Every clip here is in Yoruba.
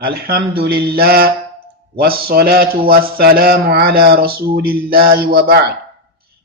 Alhamdulillah, wassalatu wassalamu ala rasulillahi wa ba'd.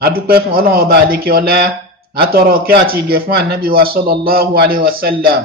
Adúpẹ́ fún Ọlọ́run Ọba àlékè ọlá, atọrọ kẹ́ àti ìgẹ̀ fún Ànábì wa sallallahu alaihi wasallam.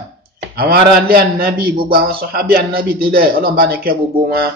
Àwọn ará ilé Ànábì, gbogbo àwọn sàhábì Ànábì délẹ̀, Ọlọ́run bá ní kẹ́ gbogbo wọn.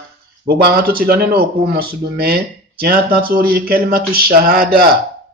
Gbogbo àwọn tó ti lọ nínú òkú mùsùlùmí, tí wọ́n tán sórí kalimatu shahada,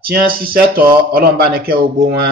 tí wọ́n ṣiṣẹ́ tọ̀, Ọlọ́run bá ní kẹ́ gbogbo wọn.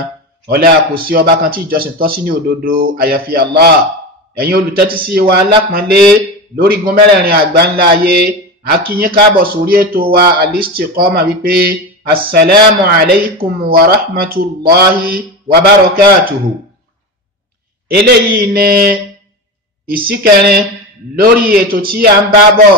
Ọlá kò sí ọba kan tí ìjọsìn tọ́ sí ní òdodo àyàfi Allah. Ẹ̀yin olùtẹ́tí sí wa alápọ̀nlé lórí gun mẹ́rẹ̀ẹ̀rin àgbáńlá ayé, a kí yín káàbọ̀ sórí ètò wa Al-Istiqama wípé assalamu alaikum wa rahmatullahi wa barakatuhu. Eléyìí ni ìsíkẹrin lórí ètò tí a ń bá bọ̀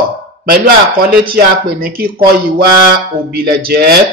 pẹ̀lú àkọlé tí a pè ní kíkọ ìwà òbílẹ̀jẹ́.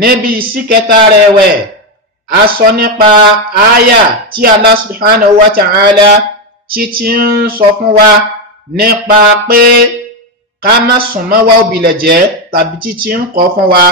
Níbi ìsíkẹta rẹ̀ wẹ̀, a sọ nípa àyà tí Allah subhanahu wa ta'ala tí ń sọ fún wa nípa pé ká má súnmọ́ wa òbílẹ̀jẹ́ tàbí tí ń kọ̀ fún wa.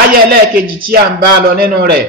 Àyà ẹlẹ́ẹ̀kejì tí a ń bá lọ nínú rẹ̀,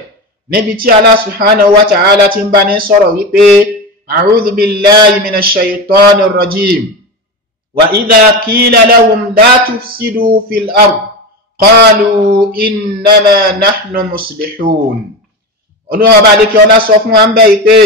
níbi tí Allah subhanahu wa ta'ala tí ń bá ní sọ̀rọ̀ wípé a'udhu billahi minash shaytanir rajim wa idha qila lahum la tufsidu fil ard qalu innama nahnu muslihun. Olúwa bá lékè ọlá sọ fún wa ń bẹ́ ìpé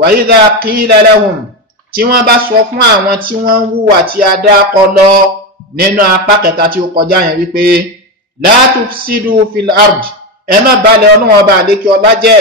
wa idha qila lahum, tí wọ́n bá sọ fún àwọn tí wọ́n ń hùwà tí a dákọ lọ nínú apá kẹta tí ó kọjá yẹn wípé la tufsidu fil ard, ẹ má balẹ̀ Ọlọ́run bá lékè ọlá jẹ́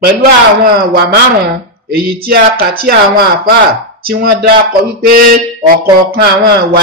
pẹ̀lú àwọn ìwà márùn-ún èyí tí a kà tí àwọn àfáà tí wọ́n dákọ wípé ọ̀kọ̀ọ̀kan àwọn ìwà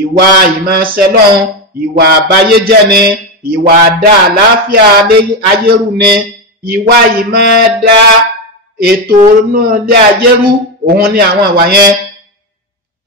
ìwà ìmọ̀ọ́sẹ́lọ́run, ìwà àbáyéjẹ́ ni, ìwà àdá àlàáfíà ayérú ni, ìwà ìmọ̀ọ́dá ètò inú ilé ayérú, òun ni àwọn ìwà yẹn.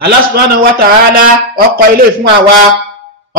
Allah subhanahu wa ta'ala ọkọ̀ ilé fún àwa,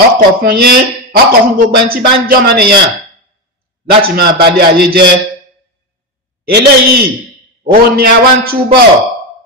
ọkọ̀ fún yín, ọkọ̀ fún gbogbo ẹni tí bá ń jọ́mọ nìyàn láti máa balẹ̀ ayé jẹ́. Eléyìí òun ni a wá ń túbọ̀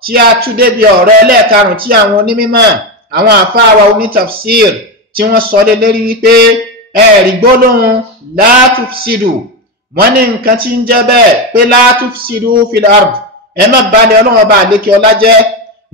tí a tú débi ọ̀rọ̀ ẹlẹ́ẹ̀karùn-ún tí àwọn onímọ̀, àwọn àfáà wa onítafsir tí wọ́n sọ lé lérí wípé ẹ̀rí gbólóhùn la tufsidu, wọ́n ní nǹkan tí ń jẹ́ bẹ́ẹ̀ pé la tufsidu fil ard, ẹ má balẹ̀ Ọlọ́run Ọba àlékè ọlá jẹ́.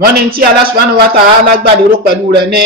Wọ́n ní tí Allah subhanahu wa ta'ala gbàlérò pẹ̀lú rẹ̀ ní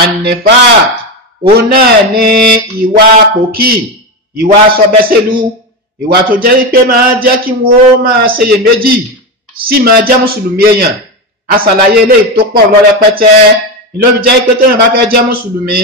an-nifaq, òun náà ní ìwà pòkì, ìwà sọbẹ́sẹ̀lú, ìwà tó jẹ́ wípé máa jẹ́ kí wọ́n máa ṣeyè méjì sí máa jẹ́ mùsùlùmí èèyàn. A ṣàlàyé eléyìí tó pọ̀ lọ rẹpẹtẹ. Ìlú fi jẹ́ pé téèyàn bá fẹ́ jẹ́ mùsùlùmí,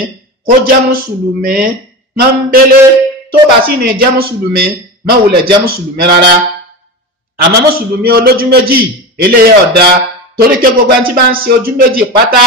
kó jẹ́ mùsùlùmí pọ́nbélé, tó bá sì ní jẹ́ mùsùlùmí má wulẹ̀ jẹ́ mùsùlùmí rárá. Àmọ́ mùsùlùmí olójú méjì eléyìí ọ̀dà, torí pé gbogbo ẹni tí bá ń ṣe ojú méjì pátá,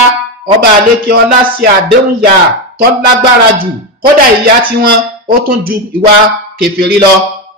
ọba àlékè ọlá ṣe àdéhùn yà tó lágbára jù, kódà ìyà tí wọ́n ó tún ju ìwà kèfèrí lọ.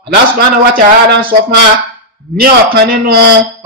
Allah subhanahu wa ta'ala ń sọ fún wa ní ọ̀kan nínú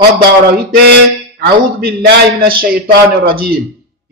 ọgbà ọ̀rọ̀ wípé a'udhu billahi minash shaytanir rajim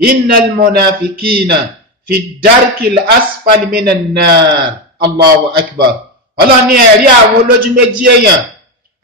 innal munafiqina fi darkil asfali minan nar. Allahu akbar. Ọlọ́run ní ẹ̀rí àwọn olójú méjì èèyàn,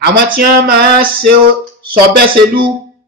àwọn tí wọ́n máa ṣe sọ̀bẹ́sẹ̀lú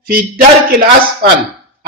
fi darkil asfal,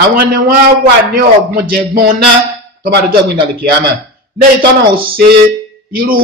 àwọn ni wọ́n wà ní ọ̀gbun jẹ̀gbọ́n náà tó bá dọjọ́ gbìn dàlùkìyámà. Lẹ́yìn tọ́nà ò ṣe irú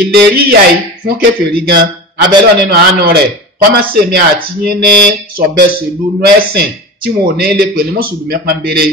ìlérí ìyà yìí fún kèfèrí gan, abẹ́lọ́ nínú àánú rẹ̀ kọ́mọ́sẹ̀mí àti yín ní sọ̀bẹ́sẹ̀lú nú ẹ̀sìn tí wọn ò ní lè pè ní mùsùlùmí pọ́nbélé.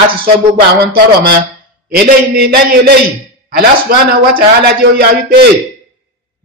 A ti sọ gbogbo àwọn tọ́rọ̀ mọ́ eléyìí ni. Lẹ́yìn eléyìí Allah subhanahu wa ta'ala jẹ́ ó yá wípé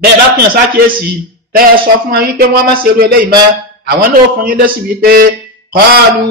bẹ́ẹ̀ bá kàn sákèésí tẹ́ ẹ sọ fún wọn wípé wọ́n má ṣerú eléyìí mọ́, àwọn náà fún yín lésì wípé qalu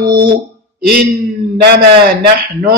innama nahnu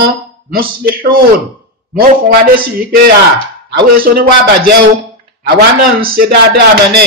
muslihun, wọ́n fún wa lésì wípé àwọn èso níwà bàjẹ́ o, àwa náà ń ṣe dáadáa mẹ́ni,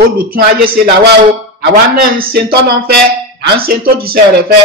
olùtún ayé ṣe làwa o, àwa náà ń ṣe tọ́lọ́ ń fẹ́, à ń ṣe tó jíṣẹ́ rẹ̀ fẹ́.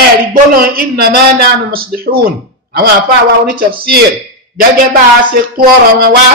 Ẹ̀rí gbólóhùn innama nahnu muslihun, àwọn àfáà wa onítafsir gẹ́gẹ́ bá a ṣe kó ọ̀rọ̀ wọn wá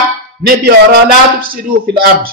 níbi ọ̀rọ̀ la tufsidu fil ard,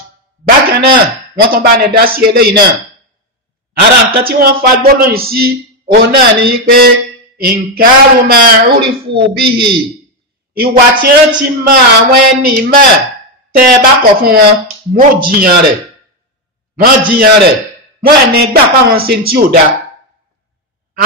bákan náà wọ́n tún bá ní dá sí eléyìí náà. Ara nǹkan tí wọ́n fa gbólóhùn sí òun náà ni pé inkaru ma urifu bihi, ìwà tí wọ́n ti mọ àwọn ẹni mọ̀, tẹ́ bá kọ̀ fún wọn, wọ́n jiyàn rẹ̀, wọ́n ẹni gbà fáwọn ṣe tí ò dá.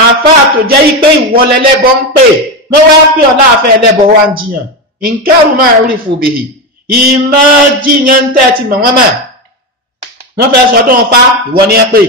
Àfáà tó jẹ́ pé ìwọlẹ́lẹ́bọ ń pè, wọ́n wá pé ọlá àfẹ́ ẹlẹ́bọ wá ń jiyàn. Inkaru ma urifu bihi, ìmọ̀ jiyàn tẹ́ ti mọ̀ wọ́n mọ̀. Wọ́n fẹ́ sọdún Ọ̀fà, ìwọ ni ẹ pè.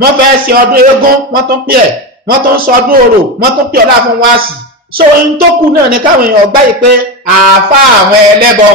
Wọ́n fẹ́ ṣe ọdún eégún, wọ́n tún pè ẹ́. wọ́n tó ń sọdún orò wọ́n tó pè ọlá fún wáàsì so in tó kù náà ni káwọn èèyàn gbà yìí pé àáfà àwọn ẹlẹ́bọ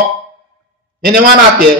ni wọ́n máa pè é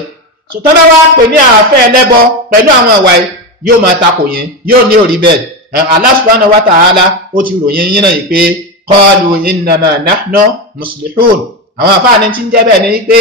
so tọ́lá wá pè ní àáfà ẹlẹ́bọ pẹ̀lú àwọn ìwà yóò máa takò yẹn yóò ní orí bẹ́ẹ̀ Allah subhanahu wa ta'ala ó ti ròyìn yín náà yìí pé qalu innama nahnu muslihun àwọn àfáà ní tí ń jẹ́ bẹ́ẹ̀ ni pé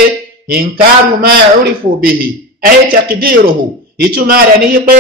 inkaru ma urifu bihi ay taqdiruhu ìtumọ̀ rẹ̀ ni pé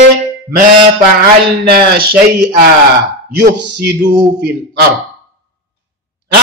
ma fa'alna shay'a yufsidu fil ard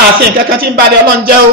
àṣẹ nǹkan kan tí ń bá dé Ọlọ́run jẹ́ o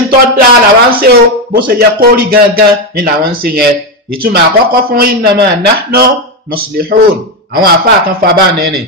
ń tọ́ da làwọn ń ṣe o bó ṣe yẹ kó rí gangan ni làwọn ń ṣe yẹn ìtumọ̀ àkọ́kọ́ fún innama nahnu muslihun àwọn àfáà kan fa bá nẹ́ni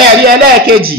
ẹ̀rí ẹlẹ́ẹ̀kejì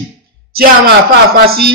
tí àwọn àfáà fa sí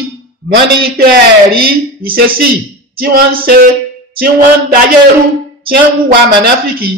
wọ́n ní pé ẹ̀rí ìṣesí tí wọ́n ń ṣe tí wọ́n ń dayérú tí ń hùwà mànáfíkì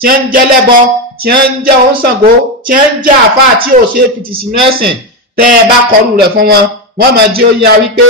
tí ń jẹ́ lẹ́bọ tí ń jẹ́ oúnṣàngó tí ń jẹ́ àfáà tí ò ṣe fìtì sínú ẹ̀sìn tẹ́ ẹ bá kọrù rẹ̀ fún wọn wọ́n máa jẹ́ ó yá wípé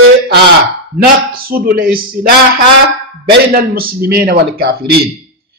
naqsudul islaha bainal muslimina wal kafirin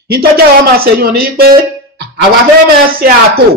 nítorí àwọn máa ṣe yún ní pé àwa fẹ́ máa ṣe ààtò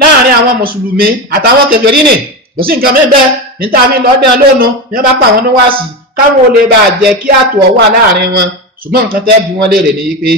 láàrin àwọn mùsùlùmí àtàwọn kèfèrí ni kò sí nǹkan mẹ́bẹ́ níta fi lọ́dún lónú ní wọ́n bá pa àwọn níwáàsí káwọn olè bá jẹ́ kí ààtò wà láàrin wọn ṣùgbọ́n nǹkan tẹ́ bí wọ́n léèrè ní pé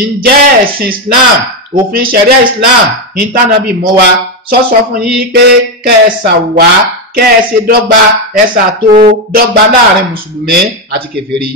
ǹjẹ́ ẹ̀sìn Islam òfin ṣẹ̀ríà Islam ìtànàbí mọ́ wa sọ́sọ́ fún yín pé kẹ́ẹ̀sà wá kẹ́ẹ̀ṣe dọ́gba ẹ̀sà tó dọ́gba láàrin mùsùlùmí àti kèfèrí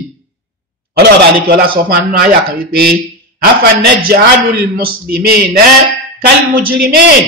ọlọ́ọ̀bà àlekí ọlá sọ fún anú àyà kan wípé afanaj'alul muslimina kal mujrimin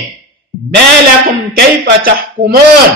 ma lakum kayfa tahkumun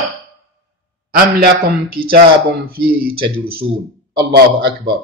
am lakum kitabun fi tadrusun Allahu akbar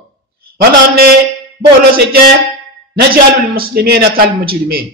ọlọ́run ní bó ló ṣe jẹ́ naj'alul muslimina kal mujrimin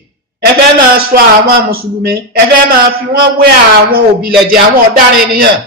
ẹ fẹ́ máa sọ àwọn mùsùlùmí ẹ fẹ́ máa fi wọ́n wé àwọn òbílẹ̀jẹ̀ àwọn ọ̀daràn ènìyàn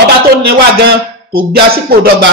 ọba tó ní wá gan kò gbé sípò dọ́gba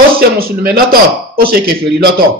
ó ṣe mùsùlùmí lọ́tọ̀ ó ṣe kèfèrí lọ́tọ̀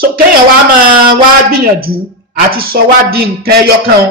so kéèyàn wá máa wá gbìyànjú àti sọ wá di nǹkan ẹyọ kan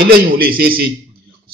eléyìí ò lè ṣeé ṣe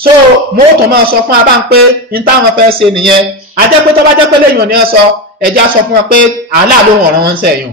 so mo tó máa sọ fún abá ń pé ní táwọn fẹ́ ṣe nìyẹn ajẹ́ pé tó bá jẹ́ pé lẹ́yìn ò ní sọ ẹjá sọ fún wọn pé àálà ló wọ̀n wọn sẹ́yìn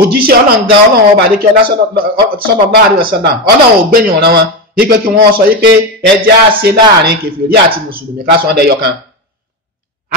òjíṣẹ́ ọlọ́run gan ọlọ́run ọba àdékẹ́ sallallahu alaihi wasallam ọlọ́run ò gbẹ̀yìn ọ̀ràn wọn wípé kí wọ́n sọ wípé ẹjá ṣe láàrin kèfèrí àti mùsùlùmí ká sọ ọ́n dẹyọ kan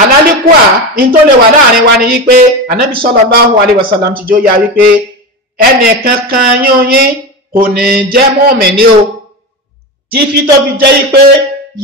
alálíkùá in tó lè wà láàrin wa ni wípé anábì sallallahu alaihi wasallam ti jó ya wípé ẹnìkankan yín kò ní jẹ́ mùmínì o tí fi tó fi jẹ́ wípé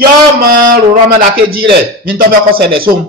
yóò máa rọrọ ọmọlàkejì rẹ̀ ní tó fẹ́ kó ṣẹlẹ̀ sóhun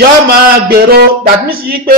yóò máa gbèrò that means wípé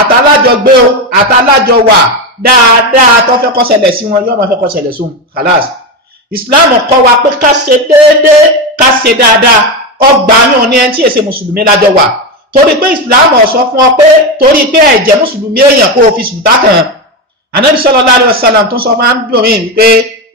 àtàlájọ gbé o àtàlájọ wà dáadáa tó fẹ́ kó ṣẹlẹ̀ sí wọn yóò máa fẹ́ kó ṣẹlẹ̀ sóhun khalas Islam kọ́ wa pé ká ṣe déédéé ká ṣe dáadáa ọgbà yàn ní ẹni tí èsè mùsùlùmí lájọ wà torí pé Islam sọ fún ọ pé torí pé ẹ̀jẹ̀ mùsùlùmí èèyàn kó o fi sùtá kan Ànábì sallallahu alaihi wasallam tó sọ máa ń bí omi wípé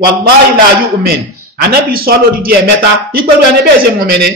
wallahi la yu'min Ànábì sọ lódìdí ẹ̀mẹ́ta ìpẹ́lú ẹni bẹ́ẹ̀ ṣe mùmìnì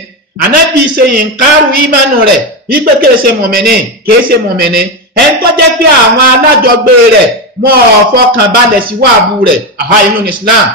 Ànábì ṣe ìǹkárù ìmánu rẹ̀ wípé kìí ṣe mùmìnì kìí ṣe mùmìnì ẹni tó jẹ́ pé àwọn alájọgbé rẹ̀ wọ́n fọkàn balẹ̀ sí wàbú rẹ̀ àhá inú Islam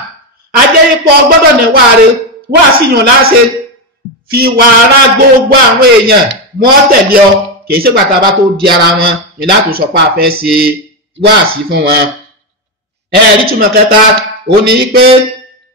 ajẹ́ ipò gbọ́dọ̀ níwáre wá síyàn láṣẹ fi wàrà gbogbo àwọn èèyàn wọ́n tẹ̀lé ọ kìí ṣe gbàtà bá tó di ara wọn ìlàtò sọpá fẹ́ ṣe wáàsí fún wọn ẹ̀rí túmọ̀ kẹta ó ní pé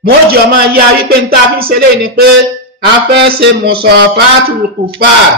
mọ́jì ọmọ yá wípé ń tá fi ń ṣe lé ní pé a fẹ́ ṣe musafatul kuffar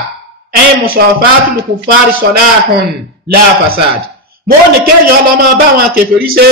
musafatul kuffar salahun la fasad mo ní kéèyàn ọlọ́mọ báwọn kèfèrí ṣe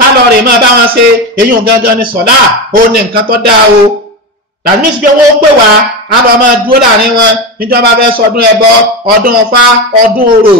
kálọ̀rì máa bá wọn ṣe èyàn gangan ní sọ̀lá ó ní nǹkan tó dáa o tàbí sí pé wọ́n pè wá a lọ máa dúró láàrin wọn níjọba fẹ́ sọdún ẹbọ ọdún ọfá ọdún orò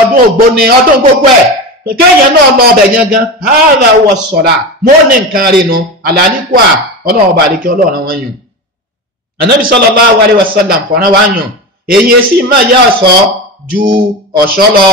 ọdún ògbóni ọdún gbogbo ẹ̀ kéèyàn náà lọ ọbẹ̀ yẹn gan hādhā huwa sọ̀lá mo ní nǹkan rinu àlàníkùá ọlọ́run ọba àdìkẹ́ ọlọ́run wọn yùn Ànábì sallallahu alaihi wasallam fọ̀rán wá yùn èyí sì máa yá ọ̀ṣọ́ ju ọ̀ṣọ́ lọ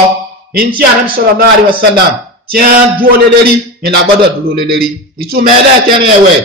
ní tí Ànábì sallallahu alaihi wasallam tí a ń dúó lé lérí ní lágbọ́dọ̀ dúró lé lérí ìtumọ̀ ẹlẹ́ẹ̀kẹrin ẹ̀wẹ̀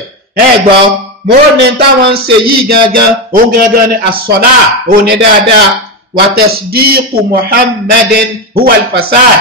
ẹgbọ́ mo ní táwọn ń ṣe yìí gangan òun gangan ni as-salā òun ni dáadáa wa tasdīqu Muhammadin huwa al-fasād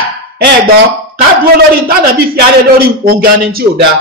ẹgbọ́ ká dúó lórí tánàbí fi alẹ́ lórí òun gan ni tí ò dá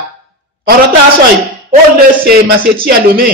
ọ̀rọ̀ tá a sọ yìí ó lè ṣe màṣẹ tí ẹlòmíì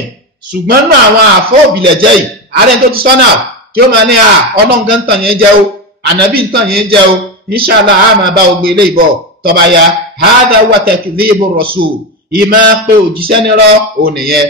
ṣùgbọ́n náà àwọn àfọ́ òbílẹ̀ jẹ́ yìí ààrẹ tó ti sọ́nà tí ó máa ní ọlọ́ngán tàn yẹn jẹ́ o ànábì tàn yẹn jẹ́ o inshallah a máa bá ogbe ilé ìbọ̀ tọba ya hadha wa takdhibu rasul ìmá pé òjíṣẹ́ nírọ́ ò nìyẹn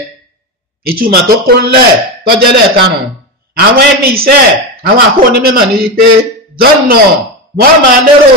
ìtumọ̀ tó kún lẹ̀ tọ́jẹ́lẹ̀ karùn-ún àwọn ẹni iṣẹ́ àwọn àkóóní mímọ̀ ní wípé dọ́nà wọ́n máa lérò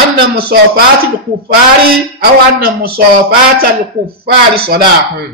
anna musafati al-kuffari aw anna musafata al-kuffari salahun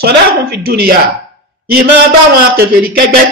salahun fi dunya ìmọ̀ báwọn kèfèrí kẹgbẹ́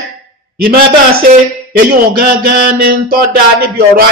ìmọ̀ bá ṣe èyí ò gangan ní tọ́ da níbi ọ̀rọ̀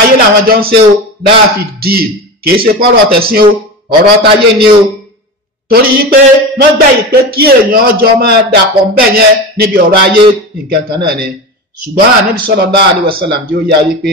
ayé làwọn jọ ń ṣe o láàfi dì kìí ṣe pọ́rọ̀ tẹ̀sìn o ọ̀rọ̀ tayé ni o torí pé wọ́n gbà yìí pé kí èèyàn ọjọ́ máa dàpọ̀ ńbẹ̀ yẹn níbi ọ̀rọ̀ ayé nǹkan kan náà ni ṣùgbọ́n Ànábì sallallahu alaihi wasallam tí ó yá wípé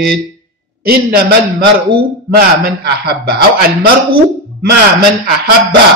innamal mar'u ma'a man ahabba aw al mar'u ma'a man ahabba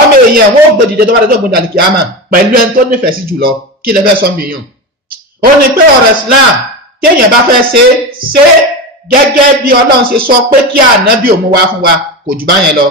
ọmọ èèyàn wọ́n gbé dìde tó bá dé gbọ́dọ̀ àlìkíyàmá pẹ̀lú ẹni tó nífẹ̀ẹ́ sí jùlọ kí lè fẹ́ sọ mìíràn ó ní pé ọ̀rọ̀ Islam téèyàn bá fẹ́ ṣe gẹ́gẹ́ bí Ọlọ́run ṣe sọ pé kí ànábì òun wá fún wa kò jù báyẹn lọ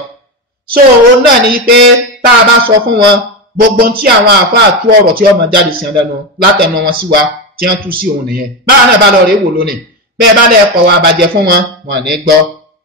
so òun náà ni pé tá a bá sọ fún wọn gbogbo tí àwọn àfáà tú ọ̀rọ̀ tí ọmọ jáde sí ẹlẹ́nu látẹnu wọn sí wa tí wọ́n tú sí òun nìyẹn báwọn náà bá lọ rèé wò lónìí bẹ́ẹ̀ bá lẹ́ kọ̀ wá bàjẹ́ fún wọn wọn ní gbọ́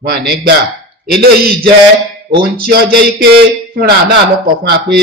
wọn ní gbà eléyìí jẹ́ ohun tí ó jẹ́ pé fúnra náà lọ́kọ̀ fún wa pé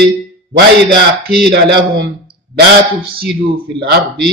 wa idha qila lahum la tufsidu fil ardi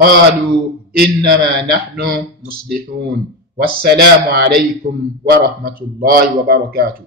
qalu innama nahnu muslihun wassalamu alaykum wa rahmatullahi wa barakatuh.